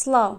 سڵاو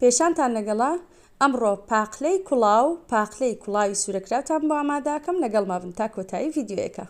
پێشانتان لەگەڵا ئەمڕۆ پاقلەی کوڵاو پاقلەی کوڵاوی سورەکراوتان بۆ ئامادەکەم لەگەڵ مابن تا کۆتایی ڤیدیۆیەکە.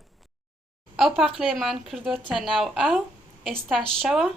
ئەو پاقلەیەمان کردوتە ناو ئاو، ئێستا شەوە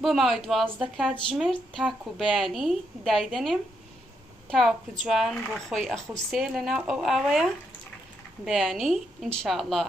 بۆ ماوەی 12 کاتژمێر تاکو بەیانی دایدەنێم تاوەکو جوان بۆ خۆی ئەخوسێ لەناو ئەو ئاوەیە بەیانی ئینشاءڵڵا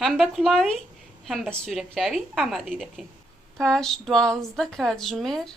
هەم بە کوڵاوی هەم بە سورەکراوی ئامادەی دەکەین. پاش 12 کاتژمێر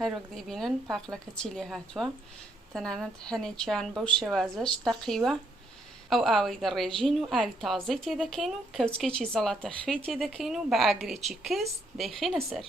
هەروەک دەیبینن پاقلەکە چی لێ هاتووە، تەنانەت هەنێکیان بەو شێوازەش تەقیوە. ئەو ئاوەی دەڕێژین و ئاوی تازەی تێدەکەین و کەوچکێکی زەڵاتە خوێ تێدەکەین و بە ئاگرێکی کەس دەیخینە سەر.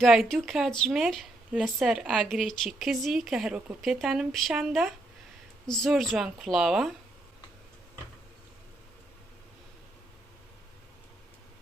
دوای 2 کاتژمێر لەسەر ئاگرێکی کزی کە هەروەکو پێتانم پیشاندا زۆر جوان کوڵاوە،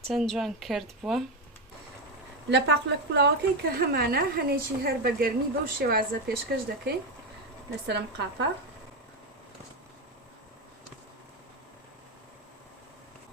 چەند جوان کرد بووە. لە پاقلە کوڵاوەکەی کە هەمانە هەنێکی هەر بە گەرمی بەو شێوازە پێشکەش دەکەین لەسەرم قاپە.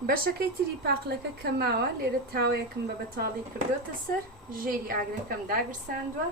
بەشەکەی تری پاقلەکە کە ماوە لێرە تاوەیەکم بە بەتاڵی کردوتە سەر، ژێری ئاگرەکەم داگرساندووە،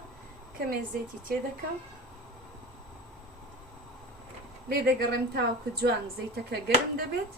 کەمێ زەیتی تێدەکەم، لێ دەگەڕێم تاوەکو جوان زەیتەکە گەرم دەبێت.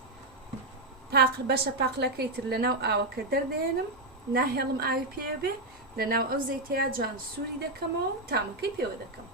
بەشە پاقلەکەی تر لەناو ئاوەکە دەردێنم، ناهێڵم ئاوی پێ بێ، لەناو ئەو زەیتەیە جوان سووری دەکەمەوە و تامەکەی پێوە دەکەم.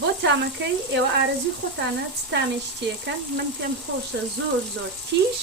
بۆ تامەکەی ئێوە ئارەزوی خۆتانە چ تامێکی تێکەن، من پێم خۆشە زۆر زۆر تیش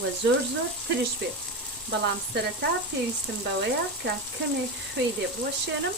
و زۆر زۆر ترش بێت، بەڵام سەرەتا پێویستم بەوەیە کە کەمێک خوێی لێ بوەشێنم.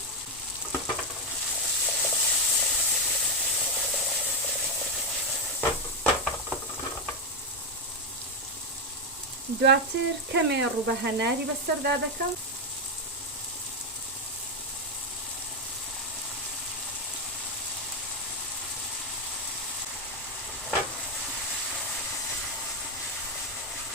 دواتر کەمێ ڕووبە هەناری بەسەردا دەکەم.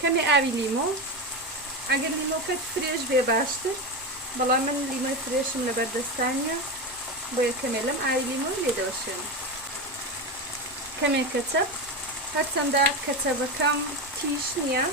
کەمێ ئاوی لیمۆ، ئەگەر لیمۆکەت فرێش بێ باشتر، بەڵام من لیمۆی فرێشم لە بەردەستانیە بۆیە کەمێ لەم ئاوی لیمۆ لێدەوەشێنم. کەمێ کەچەپ، هەرچەندە کەچەپەکەم تیش نییە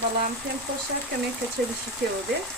بەڵام پێم خۆشە کەمێ کەچەپیشی پێوە بێت.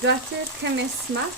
دواتر کەمێ سماق،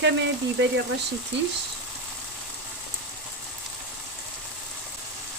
کەمێ بیبەری ڕەشی تیش،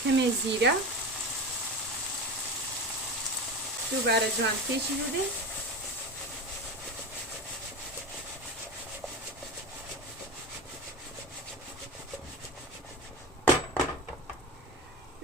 کەمێ زیرە، دووبارە جوان پێچی دەدێت.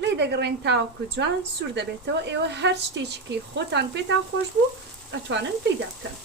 لێ دەگەڕێن تاوەکو جوان سوور دەبێتەوە. ئێوە هەر شتێکی خۆتان پێتان خۆش بوو ئەتوانن پەیدا بکەن.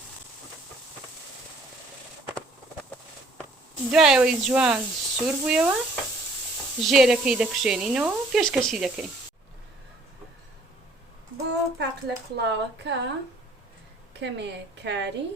دوایەوەی جوان سوور بوویەوە ژێرەکەی دەکشێنینەوە و پێشکەشی دەکەین. بۆ پاقلە کوڵاوەکە کەمێ کاری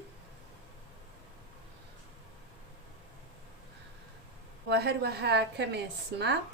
و هەروەها کەمێ سماق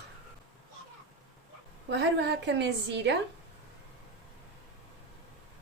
و هەروەها کەمێ زیرە،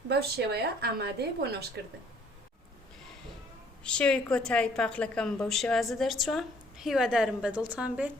بەو شێوەیە ئامادەیە بۆ نۆشکردن. شێوەی کۆتایی پاقلەکەم بەو شێوازە دەرچووە، هیوادارم بەدڵتان بێت.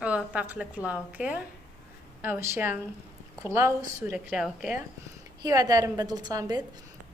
ئەوە پاقلە کوڵاوەکەیە، ئەوەشیان کوڵاو سورەکراوەکەیە. هیوادارم بەدڵتان بێت.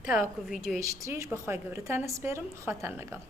تاوەکو ڤیدیۆیەکی تریش بەخوای گەورەتان ئەسپێرم. خواتان لەگەڵ.